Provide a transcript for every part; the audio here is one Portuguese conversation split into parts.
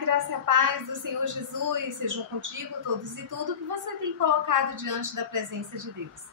graça e a paz do Senhor Jesus sejam contigo, todos e tudo que você tem colocado diante da presença de Deus.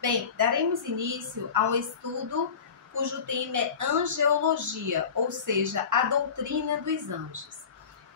Bem, daremos início a um estudo cujo tema é angeologia, ou seja, a doutrina dos anjos.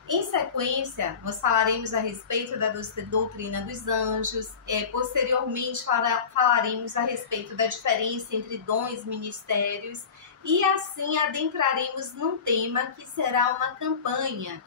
Em sequência, nós falaremos a respeito da doutrina dos anjos, posteriormente falaremos a respeito da diferença entre dons e ministérios, e assim adentraremos num tema que será uma campanha,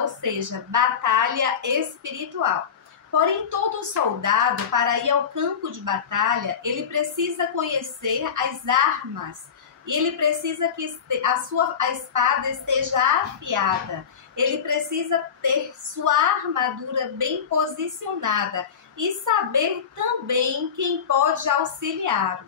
ou seja, batalha espiritual. Porém, todo soldado, para ir ao campo de batalha, ele precisa conhecer as armas, e ele precisa que a espada esteja afiada, ele precisa ter sua armadura bem posicionada e saber também quem pode auxiliá-lo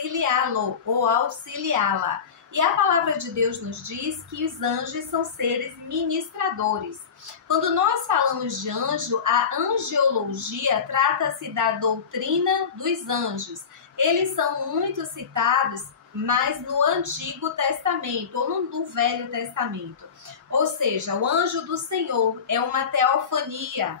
ou auxiliá-la. E a palavra de Deus nos diz que os anjos são seres ministradores. Quando nós falamos de anjo, a angeologia trata-se da doutrina dos anjos. Eles são muito citados, mas no Antigo Testamento ou no Velho Testamento. Ou seja, o anjo do Senhor é uma teofania,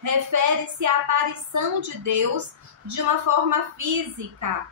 refere-se à aparição de Deus de uma forma física.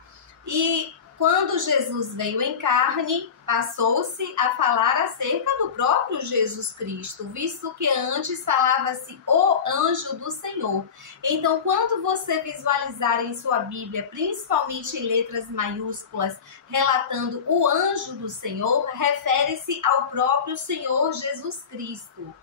E quando Jesus veio em carne, passou-se a falar acerca do próprio Jesus Cristo, visto que antes falava-se o anjo do Senhor. Então, quando você visualizar em sua Bíblia, principalmente em letras maiúsculas, relatando o anjo do Senhor, refere-se ao próprio Senhor Jesus Cristo.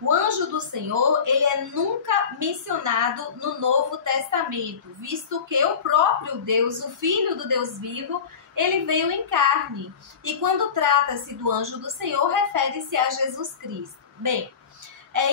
O anjo do Senhor, ele é nunca mencionado no Novo Testamento, visto que o próprio Deus, o Filho do Deus vivo, ele veio em carne. E quando trata-se do anjo do Senhor, refere-se a Jesus Cristo. Bem,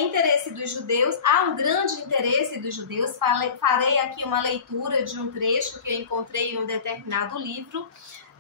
interesse dos judeus, há um grande interesse dos judeus. Farei aqui uma leitura de um trecho que eu encontrei em um determinado livro.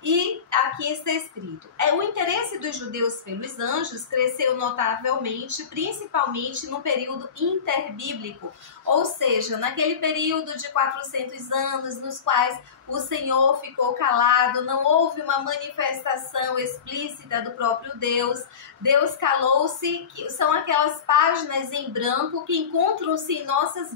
E aqui está escrito: o interesse dos judeus pelos anjos cresceu notavelmente, principalmente no período interbíblico, ou seja, naquele período de 400 anos nos quais o Senhor ficou calado, não houve uma manifestação explícita do próprio Deus. Deus calou-se, que são aquelas páginas em branco que encontram-se em nossas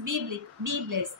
Bíblias,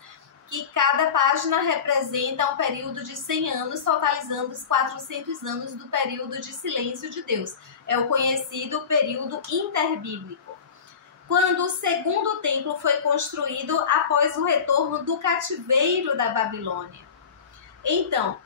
que cada página representa um período de 100 anos, totalizando os 400 anos do período de silêncio de Deus. É o conhecido período interbíblico. Quando o segundo templo foi construído após o retorno do cativeiro da Babilônia. Então,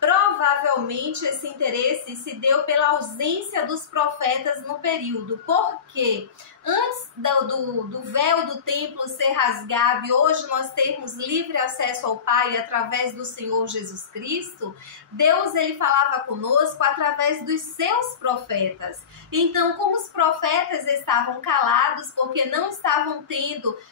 provavelmente esse interesse se deu pela ausência dos profetas no período, porque antes do véu do templo ser rasgado e hoje nós termos livre acesso ao Pai através do Senhor Jesus Cristo, Deus ele falava conosco através dos seus profetas. Então, como os profetas estavam calados porque não estavam tendo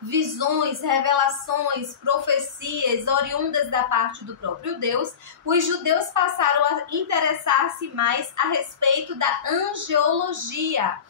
visões, revelações, profecias oriundas da parte do próprio Deus, os judeus passaram a interessar-se mais a respeito da angeologia,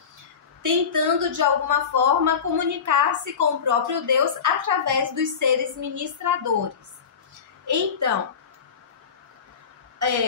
tentando de alguma forma comunicar-se com o próprio Deus através dos seres ministradores. Então,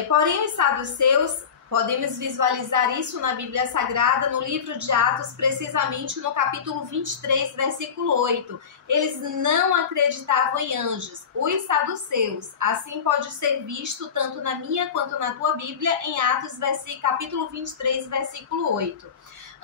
porém os saduceus, podemos visualizar isso na Bíblia Sagrada, no livro de Atos, precisamente no capítulo 23, versículo 8. Eles não acreditavam em anjos, os saduceus. Assim pode ser visto tanto na minha quanto na tua Bíblia, em Atos, capítulo 23, versículo 8.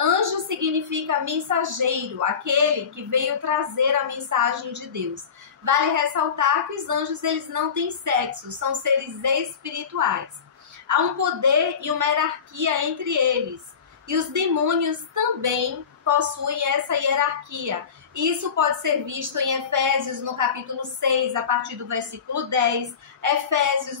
Anjo significa mensageiro, aquele que veio trazer a mensagem de Deus. Vale ressaltar que os anjos eles não têm sexo, são seres espirituais. Há um poder e uma hierarquia entre eles. E os demônios também possuem essa hierarquia. Isso pode ser visto em Efésios, no capítulo 6, a partir do versículo 10. Efésios,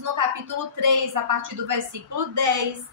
no capítulo 3, a partir do versículo 10.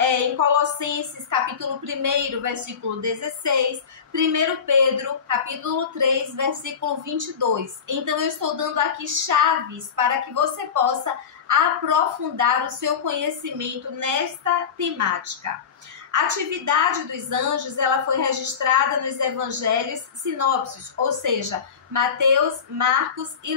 Em Colossenses, capítulo 1, versículo 16. 1 Pedro, capítulo 3, versículo 22. Então, eu estou dando aqui chaves para que você possa aprofundar o seu conhecimento nesta temática. A atividade dos anjos ela foi registrada nos evangelhos sinópticos, ou seja, Mateus, Marcos e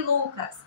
Lucas.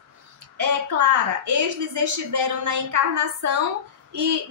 Clara, eles estiveram na encarnação e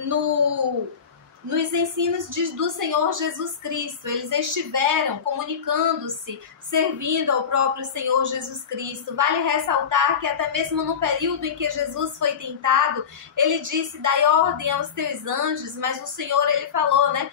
nos ensinos do Senhor Jesus Cristo. Eles estiveram comunicando-se, servindo ao próprio Senhor Jesus Cristo. Vale ressaltar que até mesmo no período em que Jesus foi tentado, ele disse: dai ordem aos teus anjos, mas o Senhor, ele falou, né,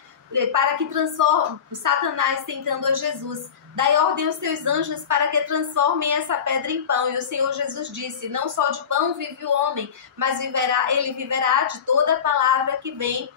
para que transforme, Satanás tentando a Jesus, dai ordem aos teus anjos para que transformem essa pedra em pão. E o Senhor Jesus disse: não só de pão vive o homem, mas ele viverá de toda a palavra que vem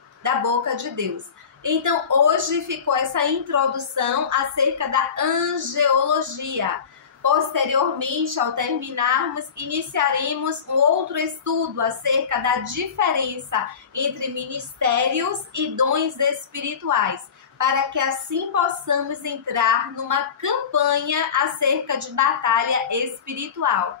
da boca de Deus. Então, hoje ficou essa introdução acerca da angeologia. Posteriormente, ao terminarmos, iniciaremos um outro estudo acerca da diferença entre ministérios e dons espirituais, para que assim possamos entrar numa campanha acerca de batalha espiritual.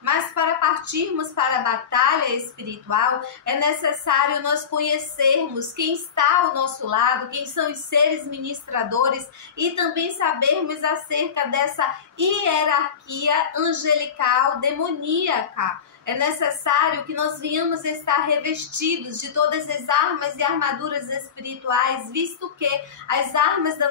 Mas para partirmos para a batalha espiritual, é necessário nós conhecermos quem está ao nosso lado, quem são os seres ministradores, e também sabermos acerca dessa hierarquia angelical demoníaca. É necessário que nós venhamos estar revestidos de todas as armas e armaduras espirituais, visto que as armas da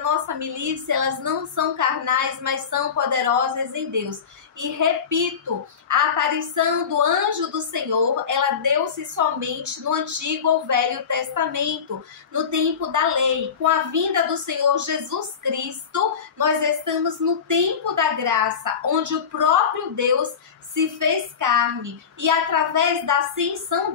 nossa milícia, elas não são carnais, mas são poderosas em Deus. E repito, a aparição do anjo do Senhor, ela deu-se somente no Antigo ou Velho Testamento, no tempo da lei. Com a vinda do Senhor Jesus Cristo, nós estamos no tempo da graça, onde o próprio Deus se fez carne. E através da ascensão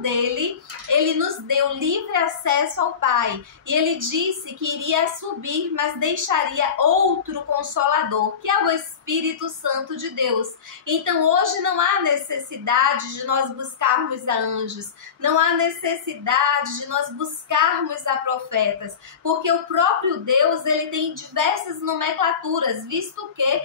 dele, ele nos deu livre acesso ao Pai. E ele disse que iria subir, mas deixaria outro Consolador, que é o Espírito Santo de Deus. Então hoje não há necessidade de nós buscarmos a anjos, não há necessidade de nós buscarmos a profetas, porque o próprio Deus, ele tem diversas nomenclaturas, visto que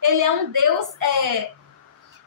ele é um Deus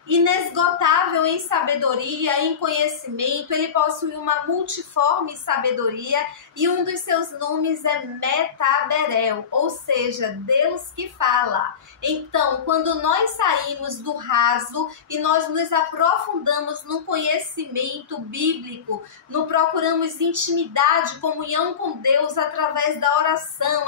inesgotável em sabedoria, em conhecimento. Ele possui uma multiforme sabedoria e um dos seus nomes é Metaberel, ou seja, Deus que fala. Então, quando nós saímos do raso e nós nos aprofundamos no conhecimento bíblico, procuramos intimidade, comunhão com Deus através da oração,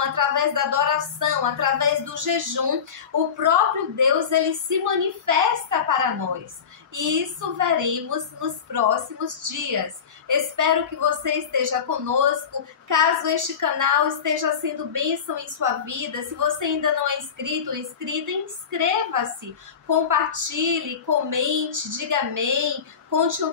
através da adoração, através do jejum, o próprio Deus, ele se manifesta para nós. E isso veremos nos próximos dias. Espero que você esteja conosco. Caso este canal esteja sendo bênção em sua vida, se você ainda não é inscrito ou inscrita, inscreva-se, compartilhe, comente, diga amém, conte um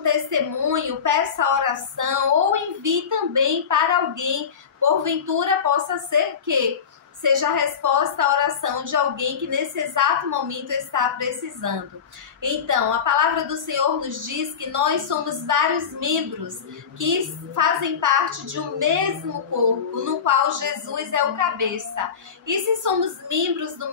testemunho, peça oração ou envie também para alguém. Porventura possa ser que seja a resposta à oração de alguém que nesse exato momento está precisando. Então, a palavra do Senhor nos diz que nós somos vários membros que fazem parte de um mesmo corpo, no qual Jesus é o cabeça. E se somos membros do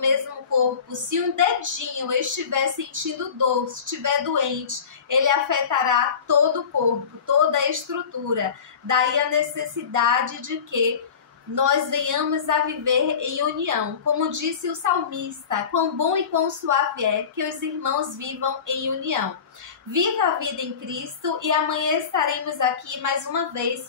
mesmo corpo, se um dedinho estiver sentindo dor, estiver doente, ele afetará todo o corpo, toda a estrutura. Daí a necessidade de que nós venhamos a viver em união. Como disse o salmista, quão bom e quão suave é que os irmãos vivam em união. Viva a vida em Cristo, e amanhã estaremos aqui mais uma vez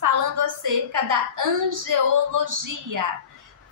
falando acerca da angeologia.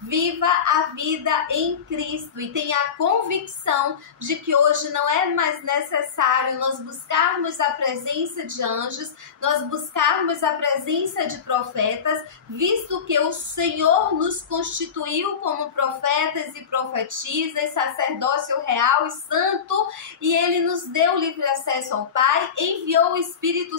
Viva a vida em Cristo e tenha a convicção de que hoje não é mais necessário nós buscarmos a presença de anjos, nós buscarmos a presença de profetas, visto que o Senhor nos constituiu como profetas e profetisas, sacerdócio real e santo, e Ele nos deu livre acesso ao Pai, enviou o Espírito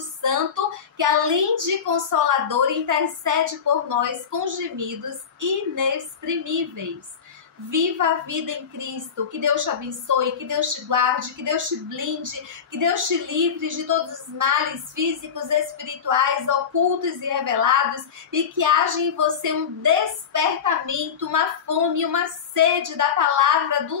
Santo, que além de Consolador, intercede por nós com gemidos inexprimíveis. Viva a vida em Cristo. Que Deus te abençoe, que Deus te guarde, que Deus te blinde, que Deus te livre de todos os males físicos, espirituais, ocultos e revelados, e que haja em você um despertamento, uma fome, uma sede da palavra do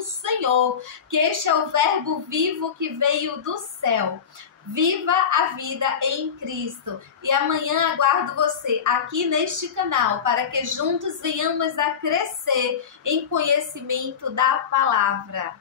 Senhor, que este é o verbo vivo que veio do céu. Viva a vida em Cristo. E amanhã aguardo você aqui neste canal para que juntos venhamos a crescer em conhecimento da palavra.